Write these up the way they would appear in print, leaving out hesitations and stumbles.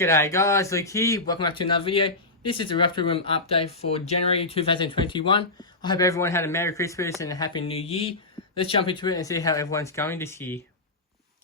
G'day guys, Luke here, welcome back to another video. This is the Reptile Room update for January 2021. I hope everyone had a Merry Christmas and a Happy New Year. Let's jump into it and see how everyone's going this year.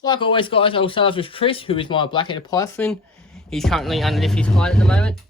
Like always guys, I will start off with Chris, who is my black-headed python. He's currently underneath his hide at the moment.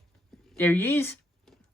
There he is.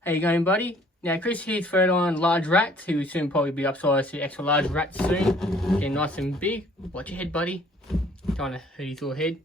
How you going, buddy? Now Chris here's fed on large rats, who will soon probably be upsized to extra large rats soon. Getting nice and big. Watch your head, buddy. Trying to hurt his little head.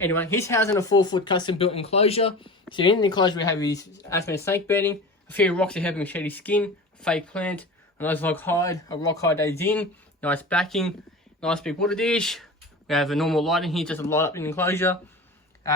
Anyway, he's housing a 4-foot custom built enclosure. So in the enclosure we have his aspen snake bedding, a few rocks to help him shed his skin, a fake plant, a nice log hide, a rock hide days in, nice backing, nice big water dish. We have a normal light in here just to light up the enclosure.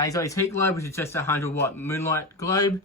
He's got his heat globe, which is just a 100-watt moonlight globe.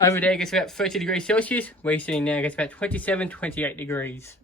Over there it gets about 30 degrees Celsius. Where he's sitting now gets about 27, 28 degrees.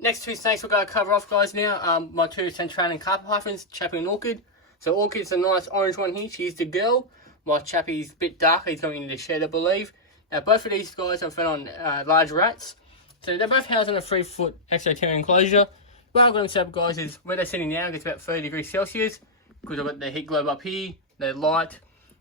Next two snakes we're going to cover off guys now. My two Centralian carpet pythons, Chappie and Orchid. So Orchid's a nice orange one here, she's the girl. My Chappie's a bit darker, he's going in the shed I believe. Now both of these guys are fed on large rats. So they're both housed in a 3-foot exoteric enclosure. What I'm going to set up guys is where they're sitting now gets about 30 degrees Celsius. Because I've got the heat globe up here, the light.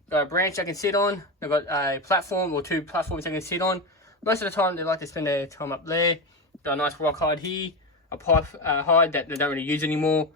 Got a branch I can sit on. They've got a platform or two platforms I can sit on. Most of the time they like to spend their time up there. Got a nice rock hide here. A pipe hide that they don't really use anymore.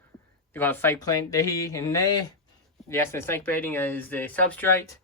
You've got a fake plant there and there. The aspen snake bedding is the substrate.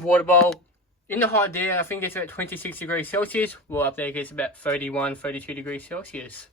Water bowl. In the hide there, I think it's about 26 degrees Celsius. Well, up there it gets about 31, 32 degrees Celsius.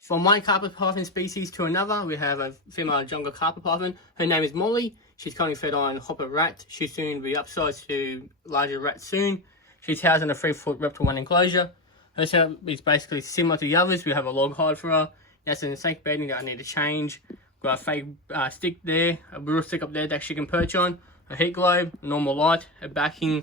From one carpet python species to another, we have a female jungle carpet python. Her name is Molly. She's currently fed on hopper rat. She's soon to be upsized to larger rats soon. She's housed in a 3-foot Reptile 1 enclosure. Her setup is basically similar to the others. We have a log hide for her. That's in the snake bedding that I need to change. Got a fake stick there, a real stick up there that she can perch on, a heat globe, a normal light, a backing.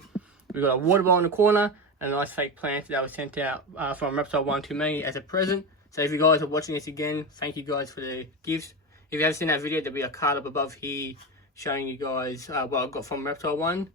We've got a water bowl in the corner, and a nice fake plant that was sent out from Reptile 1 to me as a present. So if you guys are watching this again, thank you guys for the gifts. If you haven't seen that video, there'll be a card up above here showing you guys what I got from Reptile 1.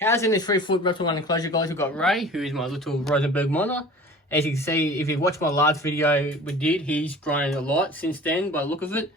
Housed in this 3-foot Reptile 1 enclosure guys, we've got Ray, who is my little Rosenberg monitor. As you can see, if you watched my last video we did, he's grown a lot since then by the look of it.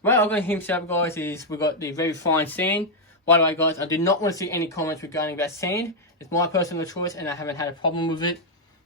The way I'm going to him set up guys is we've got the very fine sand. By the way guys, I do not want to see any comments regarding about sand. It's my personal choice and I haven't had a problem with it.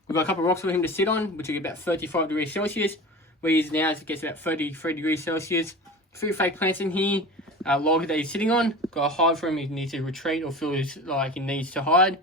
We've got a couple of rocks for him to sit on, which will get about 35 degrees Celsius. Where he is now, it gets about 33 degrees Celsius. A few fake plants in here. A log that he's sitting on. Got a hide for him, he needs to retreat or feels like he needs to hide.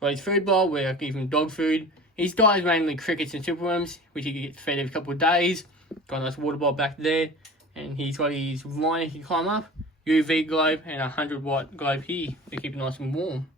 Got his food bowl where I give him dog food. His diet is mainly crickets and silkworms, which he gets fed every couple of days. Got a nice water bowl back there. And he's got his vine he can climb up, UV globe, and a 100-watt globe here to keep it nice and warm.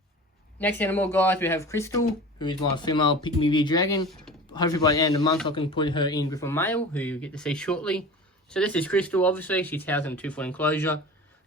Next animal, guys, we have Crystal, who is my female pygmy dragon. Hopefully by the end of the month I can put her in with a male, who you'll get to see shortly. So this is Crystal, obviously. She's housed in a 2-foot enclosure.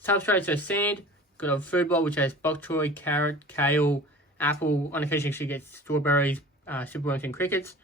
Substrates are sand. Got a food bowl which has bok choy, carrot, kale, apple. On occasion she gets strawberries, silkworms, and crickets.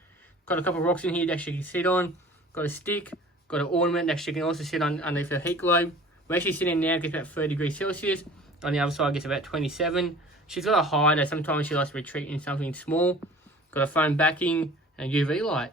Got a couple of rocks in here that she can sit on. Got a stick. Got an ornament that she can also sit on underneath her heat globe. Where she's sitting now gets about 30 degrees Celsius. On the other side gets about 27. She's got a hide that sometimes she likes to retreat in something small. Got a foam backing and UV light.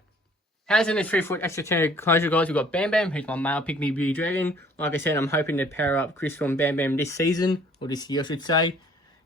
Housed in this 3-foot exoteric enclosure guys, we've got Bam Bam, who's my male pygmy blue dragon. Like I said, I'm hoping to pair up Crystal and Bam Bam this season, or this year I should say.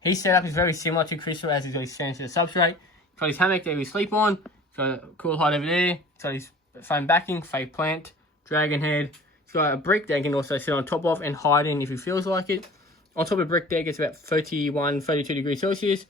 His setup is very similar to Crystal as he's got his stand to the substrate. He's got his hammock that we sleep on. He's got a cool hide over there. He's got his foam backing, fake plant. Dragon head. It's got a brick that you can also sit on top of and hide in if he feels like it. On top of the brick deck it's about 31, 32 degrees Celsius.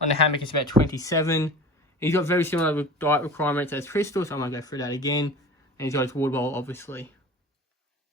On the hammock it's about 27. He's got very similar diet requirements as Crystal, so I'm going to go through that again. And he's got his water bowl obviously.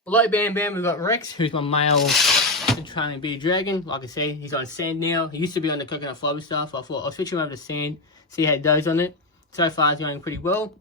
Below Bam Bam we've got Rex, who's my male Centralian bearded dragon. Like I said, he's on sand now. He used to be on the coconut fiber stuff. I thought I'll switch him over to sand, see how it does on it. So far it's going pretty well.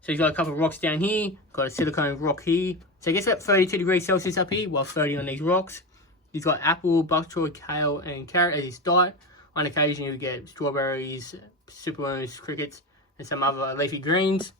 So he's got a couple of rocks down here, got a silicone rock here. So he gets about 32 degrees Celsius up here, while 30 on these rocks. He's got apple, bok choy, kale, and carrot as his diet. On occasion he'll get strawberries, silkworms, crickets, and some other leafy greens.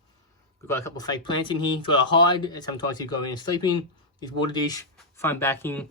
We've got a couple of fake plants in here. He's got a hide, and sometimes he'll go in and sleep in. His water dish, foam backing,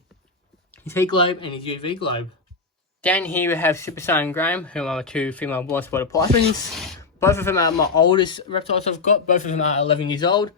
his heat globe, and his UV globe. Down here we have Super Saiyan Graham, who are my two female blind-spotted pythons. Both of them are my oldest reptiles I've got. Both of them are 11 years old.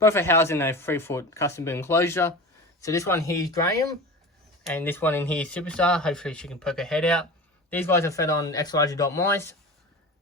Both are housed in a 3-foot custom built enclosure. So this one here's Graham. And this one in here is Superstar. Hopefully she can poke her head out. These guys are fed on extra large adult mice.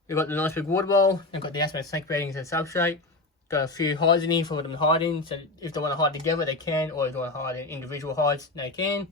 We've got the nice big water bowl. They've got the asthma snake beddings and substrate. Got a few hides in here for them to hide in. So if they want to hide together, they can. Or if they want to hide in individual hides, they can.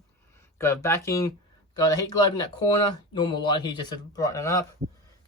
Got a backing. Got a heat globe in that corner. Normal light here just to brighten it up.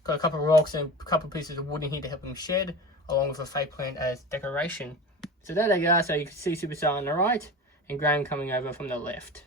Got a couple of rocks and a couple of pieces of wood in here to help them shed, along with a fake plant as decoration. So there they go. So you can see Superstar on the right and Graham coming over from the left.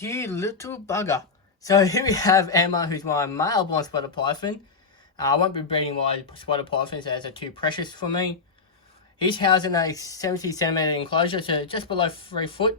You little bugger. So here we have Emma, who's my male blind spotted python. I won't be breeding my spotted pythons as they're too precious for me. He's housed in a 70cm enclosure, so just below 3 foot.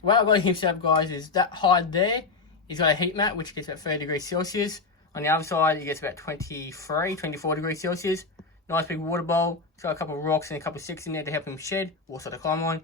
The way I've got him set up, guys, is that hide there. He's got a heat mat, which gets about 30 degrees Celsius. On the other side, it gets about 24 degrees Celsius. Nice big water bowl. It's got a couple of rocks and a couple of sticks in there to help him shed, also to climb on.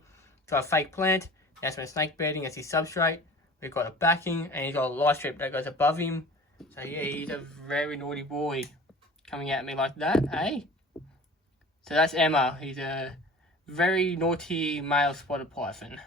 It's got a fake plant. That's my snake bedding as his substrate. We've got a backing, and he's got a light strip that goes above him. So yeah, he's a very naughty boy. Coming at me like that, eh? So that's Emma. He's a very naughty male spotted python.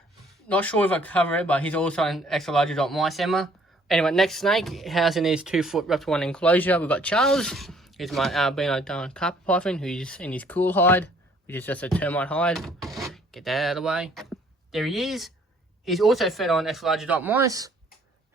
Not sure if I cover it, but he's also an extra large adult mice, Emma. Anyway, next snake, housed in his 2 foot Reptile 1 enclosure. We've got Charles. He's my albino down carpet python, who's in his cool hide, which is just a termite hide. Get that out of the way. There he is. He's also fed on extra large adult mice.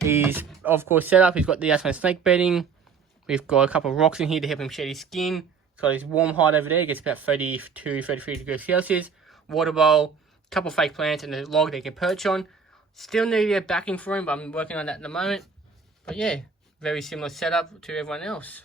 He's, of course, set up. He's got the asthma snake bedding. We've got a couple of rocks in here to help him shed his skin. He's got his warm hide over there. It gets about 32, 33 degrees Celsius. Water bowl, a couple of fake plants, and a log they can perch on. Still need a backing for him, but I'm working on that at the moment. But yeah, very similar setup to everyone else.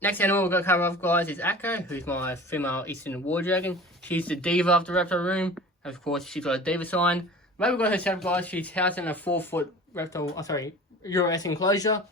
Next animal we're going to cover off, guys, is Gecko, who's my female Eastern war dragon. She's the diva of the reptile room. Of course, she's got a diva sign. The way we've got her set up, guys, she's housed in a 4 foot reptile, Euro-S enclosure.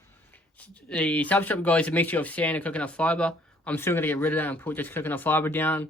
The substrate, guys, is a mixture of sand and coconut fibre. I'm still going to get rid of that and put just coconut fibre down.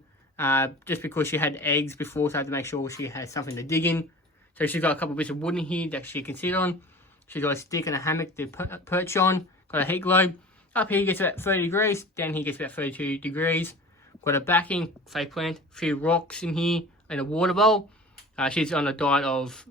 Just because she had eggs before, so I had to make sure she has something to dig in. So she's got a couple of bits of wood in here that she can sit on. She's got a stick and a hammock to perch on. Got a heat globe. Up here gets about 30 degrees. Down here gets about 32 degrees. Got a backing, fake plant, a few rocks in here, and a water bowl. She's on a diet of,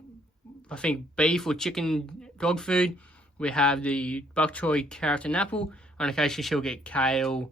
I think, beef or chicken dog food. We have the bok choy, carrot and apple. On occasion she'll get kale,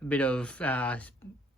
a bit of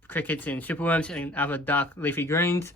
crickets and superworms and other dark leafy greens.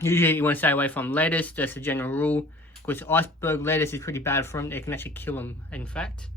Usually you want to stay away from lettuce, that's a general rule. Because iceberg lettuce is pretty bad for them. It can actually kill them, in fact.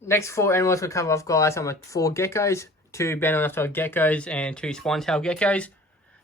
Next 4 animals we'll cover off, guys. I'm at 4 geckos, 2 banded geckos and 2 spine-tailed geckos.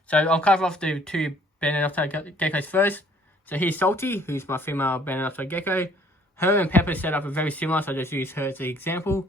So I'll cover off the 2 banded geckos first. So here's Salty, who's my female banded gecko. Her and Pepper set up are very similar, so I just use her as the example.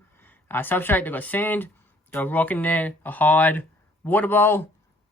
Substrate, they've got sand, got a rock in there, a hide, water bowl,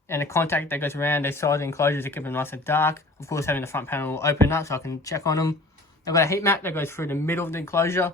and a contact that goes around the side of the enclosures to keep them nice and dark. Of course, having the front panel open up so I can check on them. I've got a heat mat that goes through the middle of the enclosure,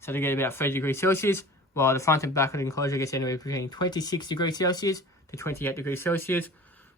so they get about 30 degrees Celsius, while the front and back of the enclosure gets anywhere between 26 degrees Celsius to 28 degrees Celsius.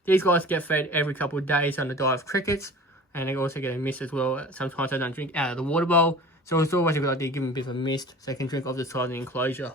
These guys get fed every couple of days on the diet of crickets, and they also get a mist as well. Sometimes they don't drink out of the water bowl, so it's always a good idea to give them a bit of a mist so they can drink off the side of the enclosure.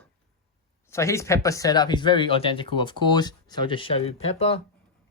So here's Pepper set up. He's very identical, of course, so I'll just show you Pepper.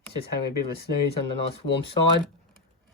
He's just having a bit of a snooze on the nice warm side.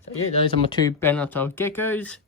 So yeah, those are my 2 banded geckos.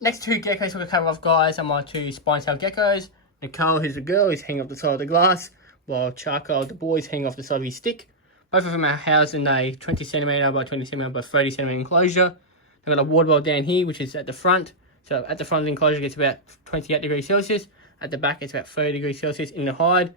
Next 2 geckos we're going to cover off, guys, are my 2 spine-tailed geckos. Nicole, who's the girl, is hanging off the side of the glass, while Charcoal, the boy, is hanging off the side of his stick. Both of them are housed in a 20cm by 20cm by 30cm enclosure. They've got a water bowl down here, which is at the front. So at the front of the enclosure, it gets about 28 degrees Celsius. At the back, it's about 30 degrees Celsius in the hide.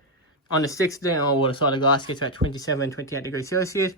On the sticks there, or the side of the glass, gets about 27, 28 degrees Celsius.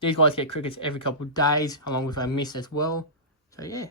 These guys get crickets every couple of days, along with a mist as well. So yeah.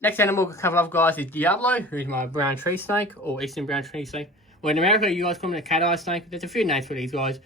Next animal we'll cover off, guys, is Diablo, who's my brown tree snake, or eastern brown tree snake. Well, in America, you guys call him a cat-eye snake. There's a few names for these guys.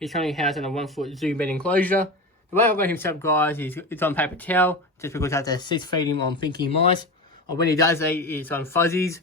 He's currently housed in a 1 foot zoo bed enclosure. The way I've got him set up, guys, is it's on paper towel, just because I have to assist feed him on pinky mice. Or when he does eat, it's on fuzzies.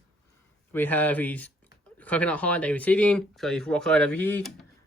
We have his coconut hide that he was eating, so his rock hide over here.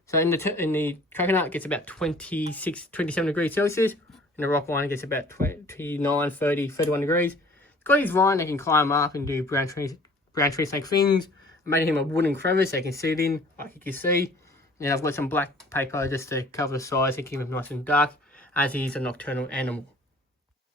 So in the coconut, it gets about 26, 27 degrees Celsius. In the rock one, it gets about 29, 30, 31 degrees. He's got his vine that can climb up and do brown tree snake things. I made him a wooden crevice they can sit in, like you can see. And I've got some black paper just to cover the sides and keep him nice and dark, as he's a nocturnal animal.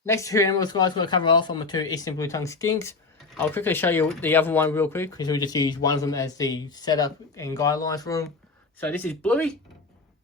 Next two animals, guys, we're going to cover off on the two eastern blue-tongued skinks. I'll quickly show you the other one real quick because we'll just use one of them as the setup and guidelines for him. So this is Bluey.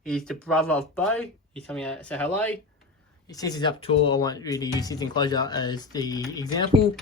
He's the brother of Bo. He's coming out to say hello. Since he's up tall, I won't really use his enclosure as the example.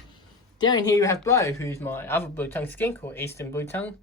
Down here we have Bo, who's my other blue-tongued skink, or eastern blue-tongue.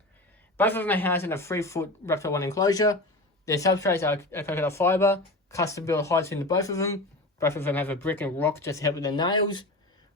Both of them are housed in a 3-foot Reptile 1 enclosure. Their substrates are coconut fibre, custom built heights into both of them. Both of them have a brick and rock just to help with their nails.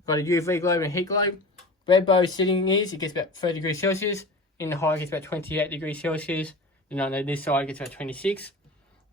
Got a UV globe and heat globe. Where Bo sitting is, it gets about 30 degrees Celsius. In the high, it gets about 28 degrees Celsius. And on this side, it gets about 26.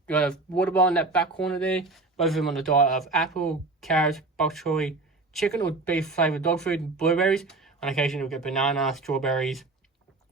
Got a water bowl in that back corner there. Both of them on the diet of apple, carrots, bok choy, chicken or beef flavoured dog food, and blueberries. On occasion, we'll get banana, strawberries,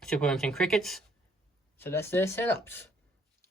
silkworms and crickets. So that's their setups.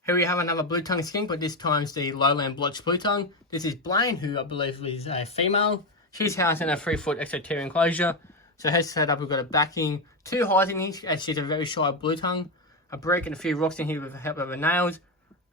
Here we have another blue-tongued skink, but this time's the Lowland blotched blue-tongue. This is Blaine, who I believe is a female. She's housed in a 3-foot exterior enclosure. So her setup, we've got a backing, 2 highs in each, as she's a very shy blue-tongue, a brick and a few rocks in here with the help of her nails.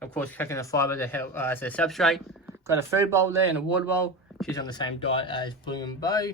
Of course, cracking the fibre to help as a substrate. Got a food bowl there and a water bowl. She's on the same diet as Blue and Bo.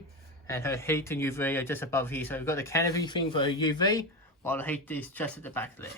And her heat and UV are just above here. So we've got the canopy thing for her UV, while the heat is just at the back there.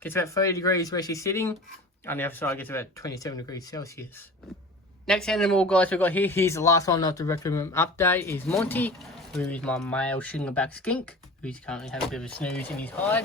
Gets about 30 degrees where she's sitting. On the other side, gets about 27 degrees Celsius. Next animal, guys, we've got here. Here's the last one of the Reptile Room update. Is Monty, who is my male shingleback skink, who's currently having a bit of a snooze in his hide.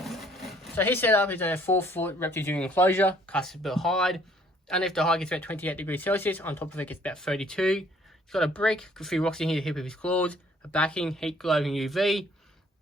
So his setup is a 4-foot Reptile enclosure, custom built hide. Underneath the hide gets about 28 degrees Celsius. On top of it gets about 32. He's got a brick, a few rocks in here to hit with his claws, a backing, heat globe and UV.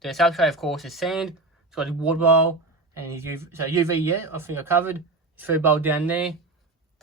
The substrate, of course, is sand. He's got his water bowl and his UV. So UV, yeah, I think I covered. His food bowl down there.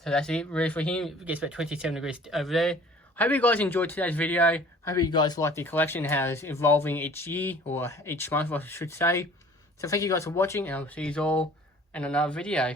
So that's it really for him. It gets about 27 degrees over there. I hope you guys enjoyed today's video. I hope you guys like the collection, how it's evolving each year, or each month I should say. So thank you guys for watching, and I'll see you all in another video.